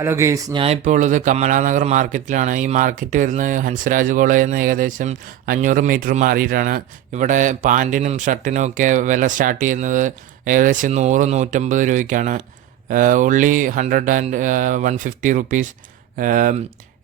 Hello guys, ഞാനിപ്പോൾ ഉള്ളത് കമലാനഗർ മാർക്കറ്റിലാണ്. ഈ മാർക്കറ്റ് വരുന്നത് ഹൻസ്രാജ് കോളേജിൽ നിന്ന് ഏകദേശം 500 മീറ്റർ മാറിയിട്ടാണ്. ഇവിടെ പാൻറ്റിനും ഷർട്ടിനും ഒക്കെ വില സ്റ്റാർട്ട് ചെയ്യുന്നത് ഏകദേശം 100-150 രൂപയ്ക്കാണ്. ഉള്ളി 100 ആൻഡ് 150 റുപ്പീസ്.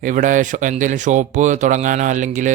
ഇവിടെ എന്തെങ്കിലും ഷോപ്പ് തുടങ്ങാനോ അല്ലെങ്കിൽ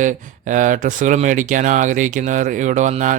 ഡ്രസ്സുകൾ മേടിക്കാനോ ആഗ്രഹിക്കുന്നവർ ഇവിടെ വന്നാൽ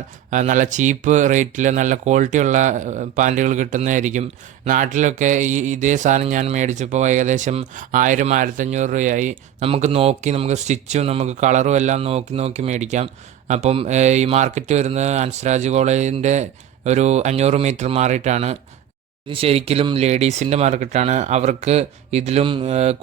നല്ല ചീപ്പ് റേറ്റിൽ നല്ല ക്വാളിറ്റിയുള്ള പാൻറ്റുകൾ കിട്ടുന്നതായിരിക്കും. നാട്ടിലൊക്കെ ഇതേ സാധനം ഞാൻ മേടിച്ചപ്പോൾ ഏകദേശം 1000-1500 രൂപയായി. നമുക്ക് സ്റ്റിച്ചും നമുക്ക് കളറും എല്ലാം നോക്കി മേടിക്കാം. അപ്പം ഈ മാർക്കറ്റ് വരുന്നത് ഹൻസ്രാജ് കോളേജിൻ്റെ ഒരു 500 മീറ്റർ മാറിയിട്ടാണ്. ഇത് ശരിക്കും ലേഡീസിൻ്റെ മാർക്കറ്റാണ്. അവർക്ക് ഇതിലും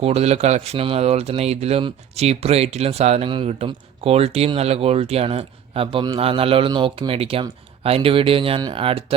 കൂടുതൽ കളക്ഷനും അതുപോലെ തന്നെ ഇതിലും ചീപ്പ് റേറ്റിലും സാധനങ്ങൾ കിട്ടും. ക്വാളിറ്റിയും നല്ല ക്വാളിറ്റിയാണ്. അപ്പം നല്ലപോലെ നോക്കി മേടിക്കാം. അതിൻ്റെ വീഡിയോ ഞാൻ അടുത്ത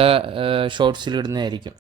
ഷോർട്സിൽ ഇടുന്നതായിരിക്കും.